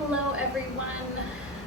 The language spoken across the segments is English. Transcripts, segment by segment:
Hello everyone,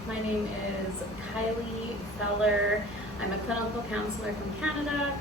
my name is Kylie Feller. I'm a clinical counselor from Canada.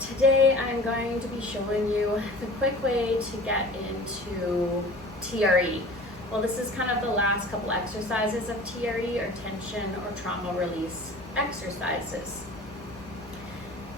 Today I'm going to be showing you the quick way to get into TRE. Well, this is kind of the last couple exercises of TRE, or tension or trauma release exercises.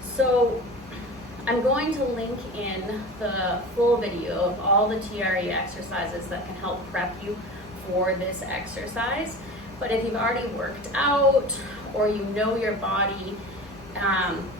So I'm going to link in the full video of all the TRE exercises that can help prep you for this exercise. But if you've already worked out or you know your body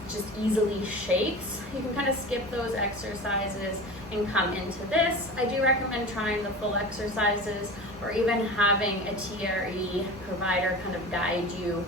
just easily shakes, you can kind of skip those exercises and come into this. I do recommend trying the full exercises or even having a TRE provider kind of guide you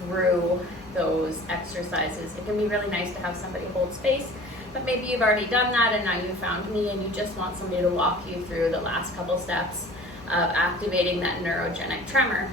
through those exercises. It can be really nice to have somebody hold space, but maybe you've already done that and now you found me and you just want somebody to walk you through the last couple steps of activating that neurogenic tremor.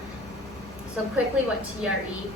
So quickly, what TRE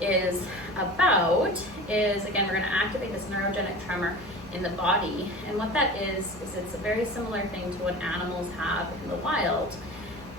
is about is, again, we're going to activate this neurogenic tremor in the body. And what that is it's a very similar thing to what animals have in the wild.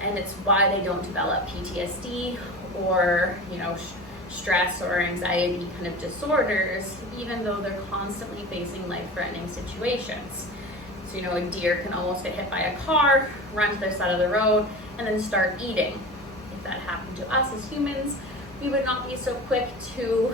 And it's why they don't develop PTSD or, stress or anxiety kind of disorders, even though they're constantly facing life-threatening situations. So, a deer can almost get hit by a car, run to their side of the road, and then start eating. If that happened to us as humans, we would not be so quick to,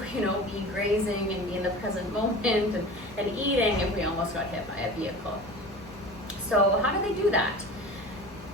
be grazing and be in the present moment and eating if we almost got hit by a vehicle. So how do they do that?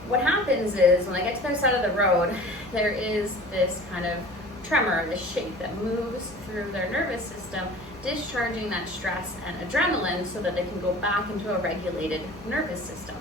What happens is when they get to their side of the road, there is this kind of tremor, this shake that moves through their nervous system, discharging that stress and adrenaline so that they can go back into a regulated nervous system.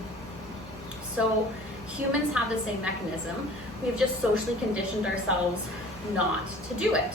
So humans have the same mechanism. We've just socially conditioned ourselves not to do it.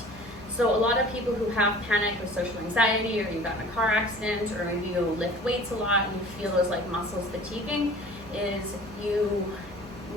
So a lot of people who have panic or social anxiety, or you've gotten in a car accident, or maybe you lift weights a lot and you feel those muscles fatiguing, is you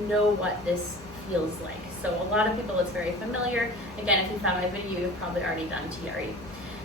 know what this feels like. So a lot of people, it's very familiar. Again, if you found my video, you've probably already done TRE.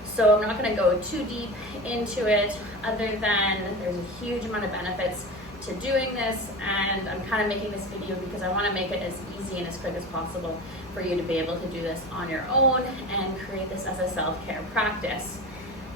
So I'm not going to go too deep into it, other than there's a huge amount of benefits to doing this, and I'm kind of making this video because I want to make it as easy and as quick as possible for you to be able to do this on your own and create this as a self-care practice.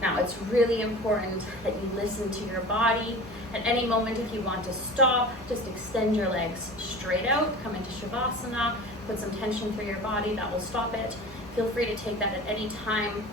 Now, it's really important that you listen to your body. At any moment, if you want to stop, just extend your legs straight out, come into Shavasana, put some tension through your body, that will stop it. Feel free to take that at any time.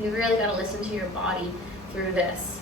You really got to listen to your body through this.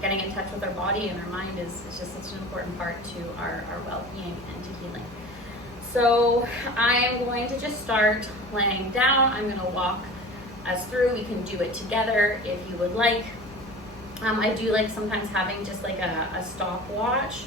Getting in touch with our body and our mind is just such an important part to our well-being and to healing. So I'm going to just start laying down. I'm going to walk us through. We can do it together if you would like. I do like sometimes having just a stopwatch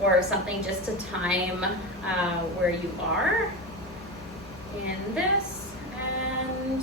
or something just to time where you are in this. And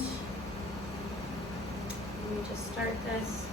let me just start this.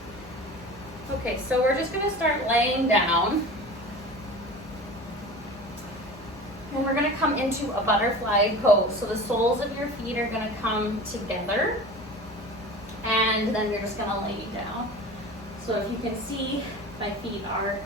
Okay, so we're just going to start laying down. And we're going to come into a butterfly pose. So the soles of your feet are going to come together. And then you're just going to lay down. So if you can see, my feet are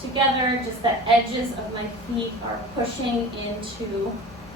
together. Just the edges of my feet are pushing into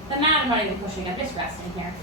the mat. I'm not even pushing, I'm just resting here.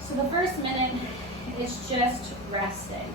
So the first minute is just resting.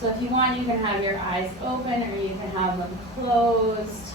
So if you want, you can have your eyes open or you can have them closed.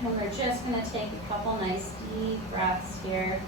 And we're just going to take a couple nice deep breaths here.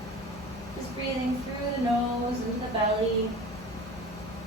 Just breathing through the nose into the belly.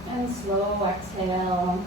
And slow exhale.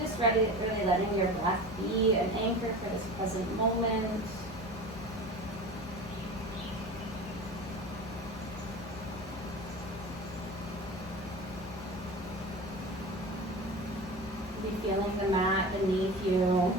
Just really letting your breath be an anchor for this present moment. Feeling the mat beneath you.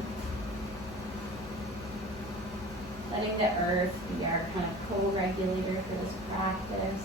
Letting the earth be our kind of co-regulator for this practice.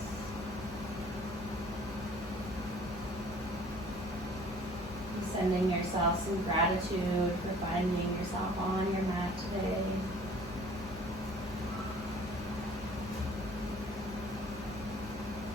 Sending yourself some gratitude for finding yourself on your mat today.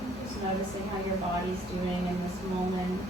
And just noticing how your body's doing in this moment.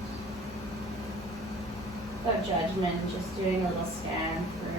Without judgment, just doing a little scan through.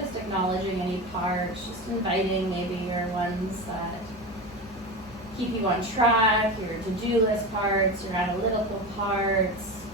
Just acknowledging any parts, just inviting maybe your ones that keep you on track, your to-do list parts, your analytical parts.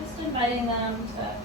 Just inviting them to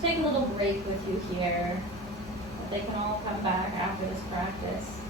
take a little break with you here. But they can all come back after this practice.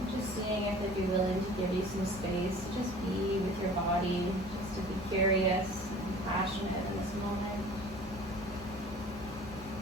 And just seeing if they'd be willing to give you some space to just be with your body, just to be curious and passionate in this moment.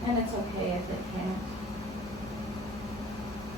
And it's okay if they can't.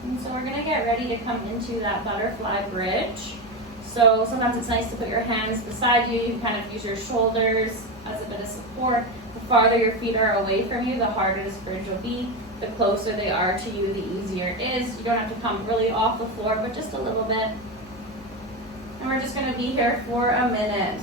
And so we're going to get ready to come into that butterfly bridge. So sometimes it's nice to put your hands beside you. You can kind of use your shoulders as a bit of support. The farther your feet are away from you, the harder this bridge will be. The closer they are to you, the easier it is. You don't have to come really off the floor, but just a little bit. And we're just going to be here for a minute.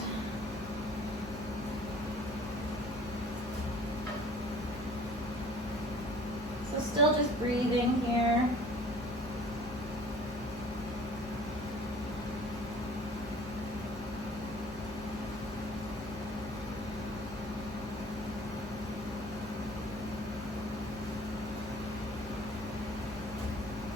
So still just breathing here.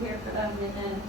Here for that minute.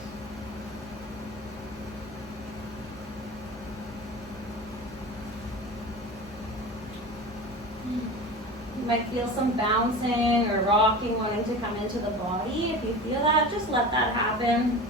You might feel some bouncing or rocking wanting to come into the body. If you feel that, just let that happen.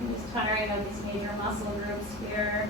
I'm just tiring of these major muscle groups here.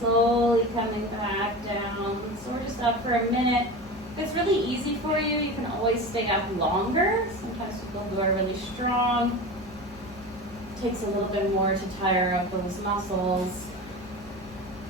Slowly coming back down. So we're just up for a minute. If it's really easy for you, you can always stay up longer. Sometimes people who are really strong, it takes a little bit more to tire up those muscles.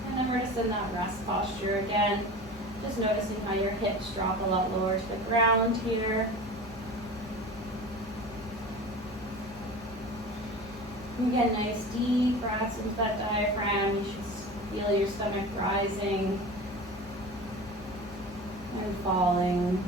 And then we're just in that rest posture again. Just noticing how your hips drop a lot lower to the ground here. Again, nice deep breaths into that diaphragm. You should feel your stomach rising and falling.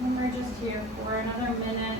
And we're just here for another minute,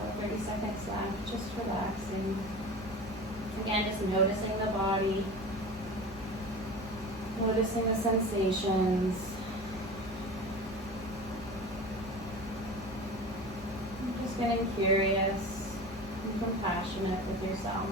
about 30 seconds left, just relaxing. Again, just noticing the body, noticing the sensations. Getting curious and compassionate with yourself.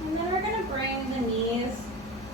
And then we're going to bring the knees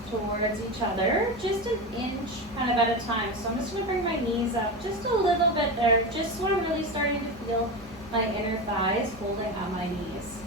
towards each other, just an inch kind of at a time. So I'm just going to bring my knees up just a little bit there, just so I'm really starting to feel my inner thighs holding on my knees.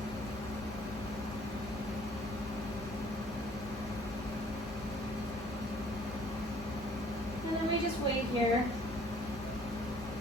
And then we just wait here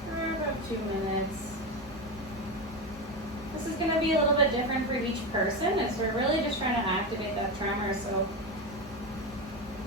for about 2 minutes. This is going to be a little bit different for each person, as we're really just trying to activate that tremor. So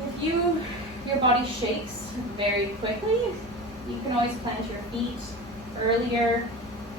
if your body shakes very quickly, you can always plant your feet earlier.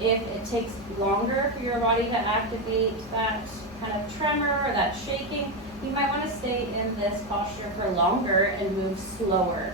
If it takes longer for your body to activate that kind of tremor or that shaking, you might want to stay in this posture for longer and move slower.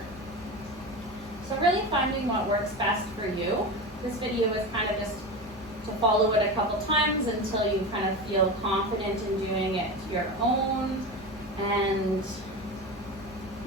So really finding what works best for you. This video is kind of just to follow it a couple times until you kind of feel confident in doing it your own. And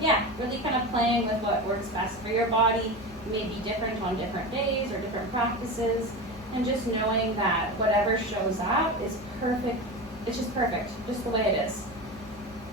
yeah, really kind of playing with what works best for your body. It may be different on different days or different practices. And just knowing that whatever shows up is perfect. It's just perfect, just the way it is.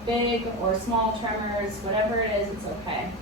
Big or small tremors, whatever it is, it's okay.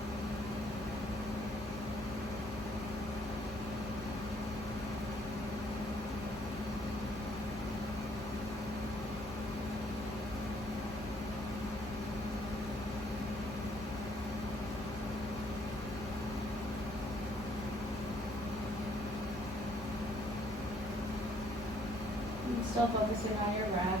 And still focusing on your breath.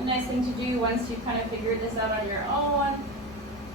A nice thing to do once you've kind of figured this out on your own,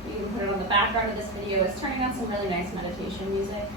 you can put it on the background of this video, is turning on some really nice meditation music.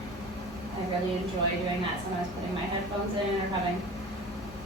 I really enjoy doing that sometimes, putting my headphones in or having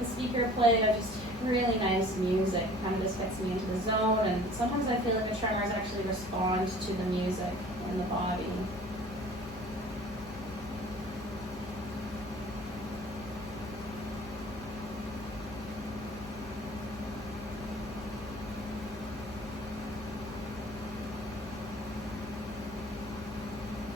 the speaker play just really nice music. It kind of just gets me into the zone, and sometimes I feel like the tremors actually respond to the music in the body.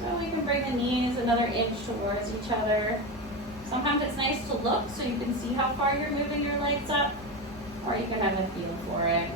So we can bring the knees another inch towards each other. Sometimes it's nice to look so you can see how far you're moving your legs up, or you can have a feel for it.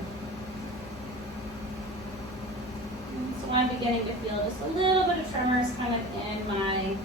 And so I'm beginning to feel just a little bit of tremors kind of in my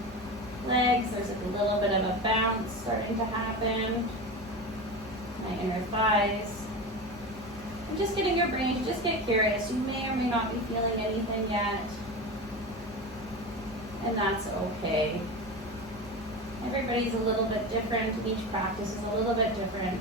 legs. There's like a little bit of a bounce starting to happen. My inner thighs. And just getting your brain to just get curious. You may or may not be feeling anything yet. And that's okay. Everybody's a little bit different. Each practice is a little bit different.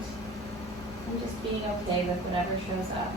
And just being okay with whatever shows up.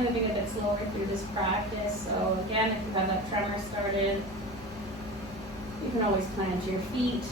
Moving a bit slower through this practice. So again, if you have that tremor started, you can always plant your feet.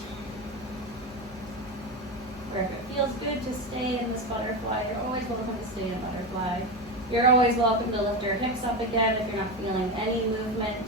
Or if it feels good to stay in this butterfly, you're always welcome to stay in butterfly. You're always welcome to lift your hips up again if you're not feeling any movement.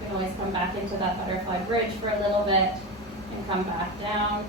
You can always come back into that butterfly bridge for a little bit and come back down.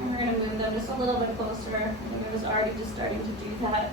And we're going to move them just a little bit closer. I think I was already just starting to do that.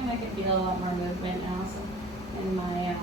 I can feel a lot more movement now, so in my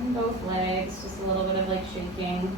in both legs, just a little bit of like shaking.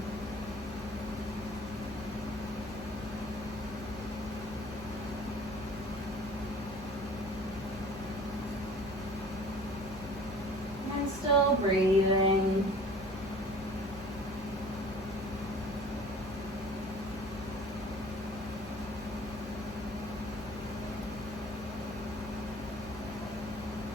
And still breathing.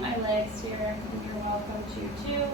My legs here, and you're welcome to too.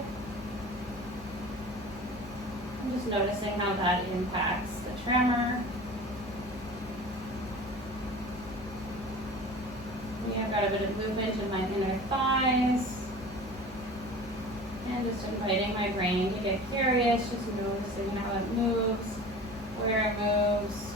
I'm just noticing how that impacts the tremor. I've got a bit of movement in my inner thighs. And just inviting my brain to get curious, just noticing how it moves, where it moves.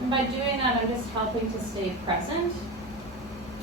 And by doing that, I'm just helping to stay present.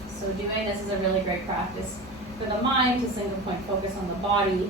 So doing this is a really great practice for the mind to single point focus on the body,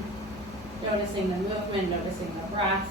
noticing the movement, noticing the breath.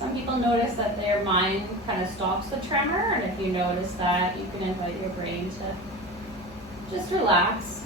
Some people notice that their mind kind of stops the tremor, and if you notice that, you can invite your brain to just relax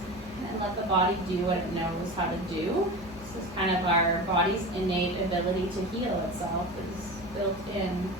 and let the body do what it knows how to do. This is kind of our body's innate ability to heal itself is built in.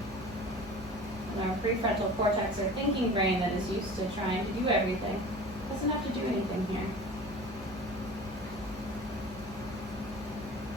And our prefrontal cortex, our thinking brain that is used to trying to do everything, doesn't have to do anything here.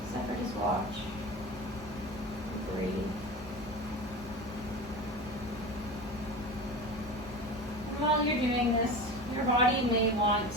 Except for just watch. Breathe. And while you're doing this, your body may want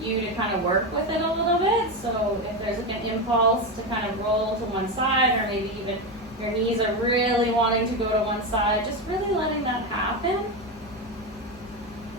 you to kind of work with it a little bit. So if there's like an impulse to kind of roll to one side, or maybe even your knees are really wanting to go to one side, just really letting that happen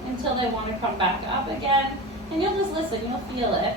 until they want to come back up again. And you'll just listen, you'll feel it.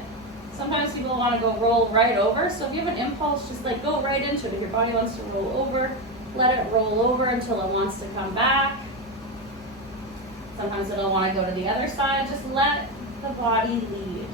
Sometimes people want to go roll right over, so if you have an impulse, just like go right into it. If your body wants to roll over, let it roll over until it wants to come back. Sometimes it'll want to go to the other side. Just let the body lead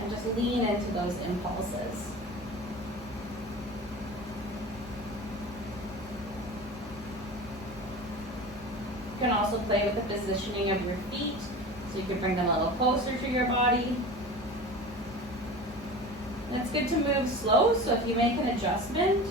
and just lean into those impulses. You can also play with the positioning of your feet, so you can bring them a little closer to your body. And it's good to move slow, so if you make an adjustment,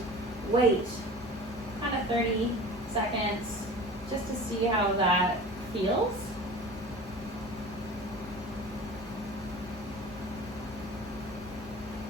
wait kind of 30 seconds just to see how that feels.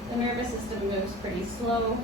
The nervous system moves pretty slow.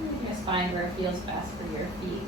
You just find where it feels best for your feet.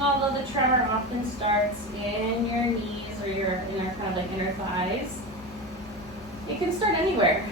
Although the tremor often starts in your knees or your inner thighs, it can start anywhere.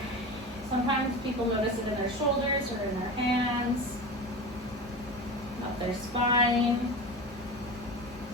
Sometimes people notice it in their shoulders or in their hands, up their spine,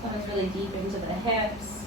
sometimes really deep into the hips.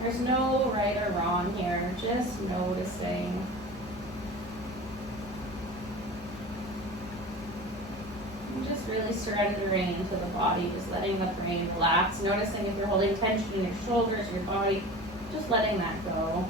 There's no right or wrong here, just noticing. Just really surrendering to the body, just letting the brain relax, noticing if you're holding tension in your shoulders, your body, just letting that go.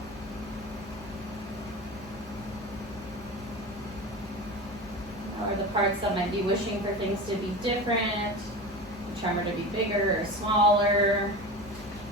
Or the parts that might be wishing for things to be different, the tremor to be bigger or smaller,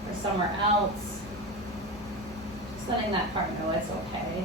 or somewhere else. Just letting that part know it's okay.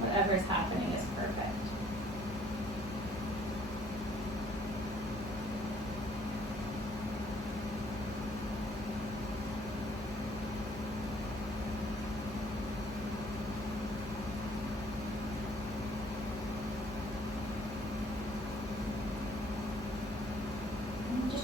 Whatever's happening is perfect.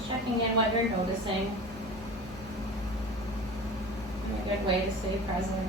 Checking in what you're noticing. A good way to stay present.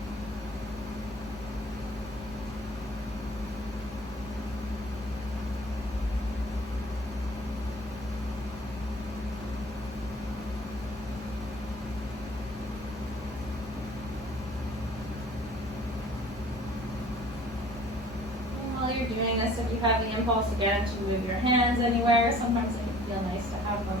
You're doing this, if you have the impulse again to move your hands anywhere, sometimes it can feel nice to have them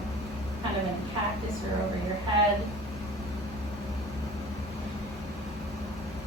kind of in a cactus or over your head.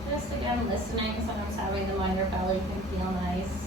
Just again listening, sometimes having them on your belly can feel nice.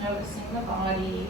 Noticing the body,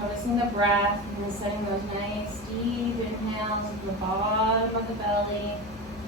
noticing the breath, and then setting those nice deep inhales at the bottom of the belly,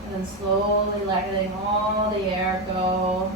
and then slowly letting all the air go,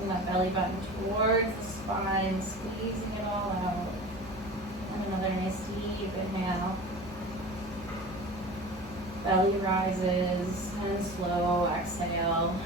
and that belly button towards the spine, squeezing it all out. And another nice deep inhale. Belly rises, and slow exhale,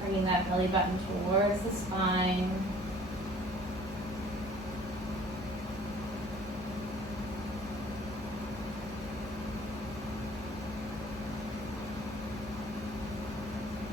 bringing that belly button towards the spine.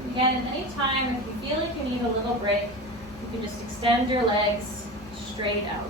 Again, at any time, if you feel like you need a little break, you can just extend your legs straight out.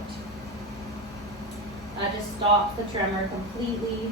Just stop the tremor completely.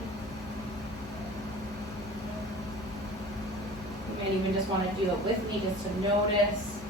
You might even just want to do it with me just to notice.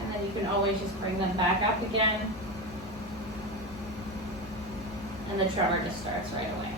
And then you can always just bring them back up again. And the tremor just starts right away.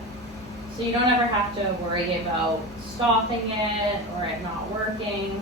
So you don't ever have to worry about stopping it or it not working.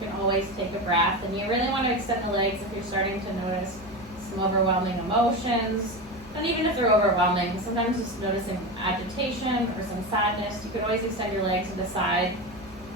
You can always take a breath, and you really want to extend the legs if you're starting to notice some overwhelming emotions. And even if they're overwhelming, sometimes just noticing agitation or some sadness, you could always extend your legs to the side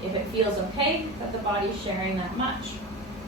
if it feels okay that the body's sharing that much.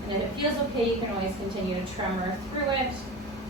And if it feels okay, you can always continue to tremor through it.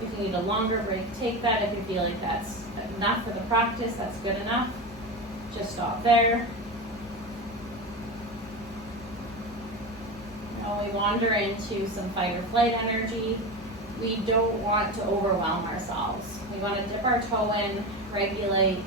If you need a longer break, take that. If you feel like that's enough for the practice, that's good enough. Just stop there. Now we wander into some fight or flight energy. We don't want to overwhelm ourselves. We want to dip our toe in, regulate,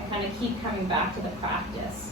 and kind of keep coming back to the practice.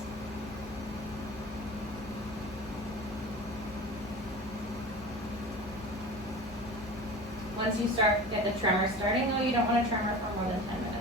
Once you get the tremor starting, though, you don't want to tremor for more than 10 minutes.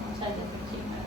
I'll 10 to 15 minutes.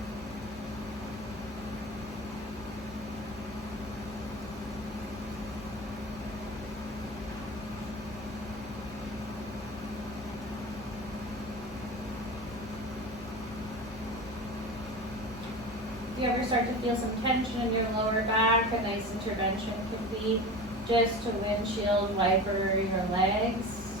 If you ever start to feel some tension in your lower back, a nice intervention could be just to windshield wiper your legs.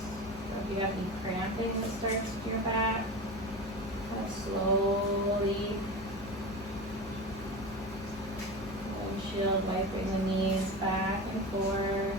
Or if you have any cramping that starts to your back, kind of slowly windshield wiping the knees back and forth.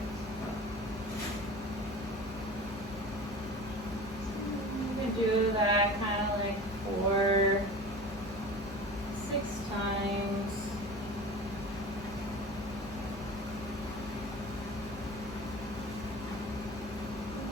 You can do that kind of like 4, 6 times.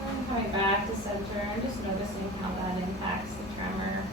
And then coming back to center and just noticing how that impacts the tremor.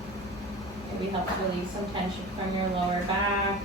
Maybe helps relieve some tension from your lower back.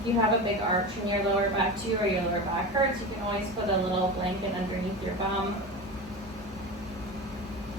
If you have a big arch in your lower back too, or your lower back hurts, you can always put a little blanket underneath your bum.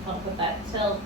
Help with that tilt,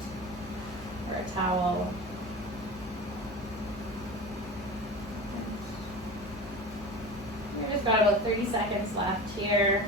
or a towel. We've just got about 30 seconds left here.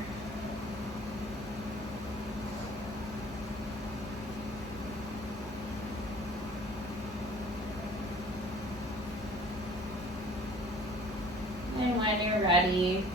And when you're ready,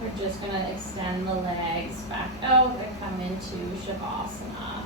we're just going to extend the legs back out and come into Shavasana.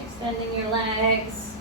Extending your legs.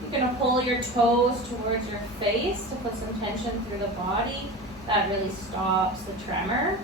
You're going to pull your toes towards your face to put some tension through the body. That really stops the tremor.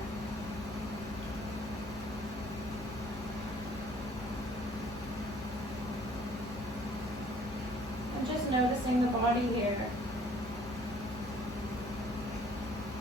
And just noticing the body here.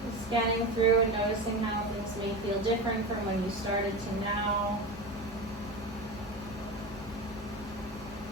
Just scanning through and noticing how things may feel different from when you started to now.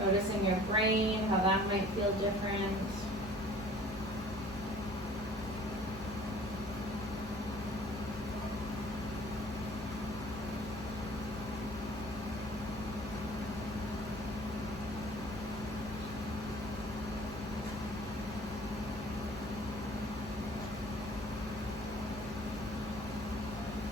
Noticing your brain, how that might feel different.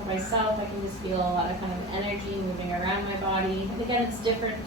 For myself, I can just feel a lot of kind of energy moving around my body. And again, it's different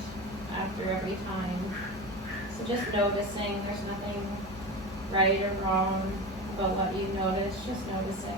after every time. So just noticing, there's nothing right or wrong about what you notice, just noticing.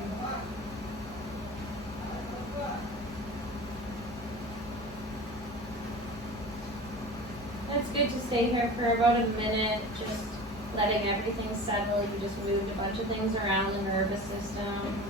It's good to stay here for about a minute, just letting everything settle. You just moved a bunch of things around the nervous system.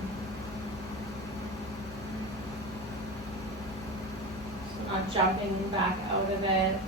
So not jumping back out of it.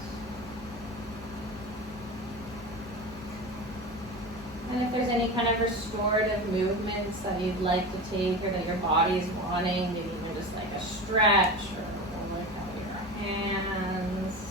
And if there's any kind of restorative movements that you'd like to take or that your body's wanting, maybe even just like a stretch or look out your hands.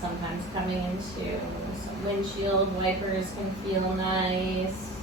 Sometimes coming into some windshield wipers can feel nice,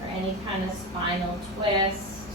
or any kind of spinal twist.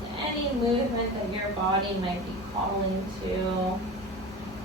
Just any movement that your body might be calling to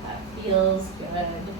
that feels good.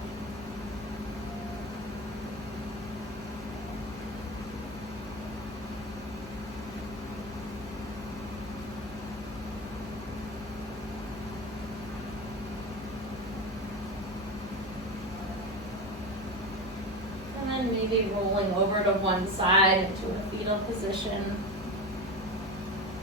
Maybe rolling over to one side into a fetal position.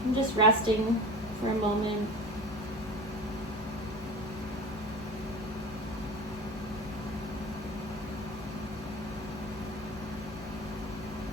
I'm just resting for a moment.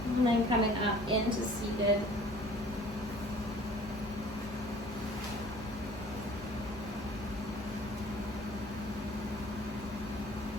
And then coming up into seated.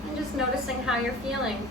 And just noticing how you're feeling.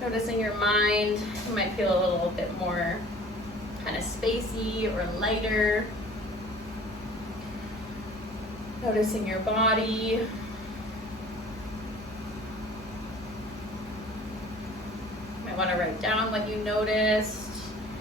Noticing your mind, you might feel a little bit more kind of spacey or lighter. Noticing your body. You might want to write down what you noticed.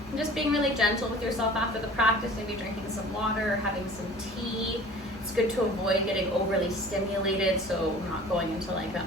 And just being really gentle with yourself after the practice, maybe drinking some water or having some tea. It's good to avoid getting overly stimulated, so not going into like a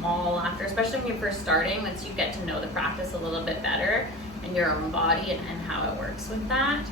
mall after, especially when you're first starting, once you get to know the practice a little bit better and your own body and how it works with that.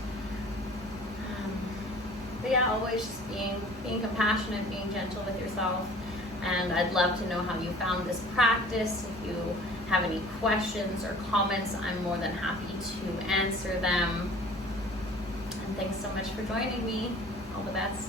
But yeah, always just being compassionate, being gentle with yourself. And I'd love to know how you found this practice. If you have any questions or comments, I'm more than happy to answer them. And thanks so much for joining me. All the best.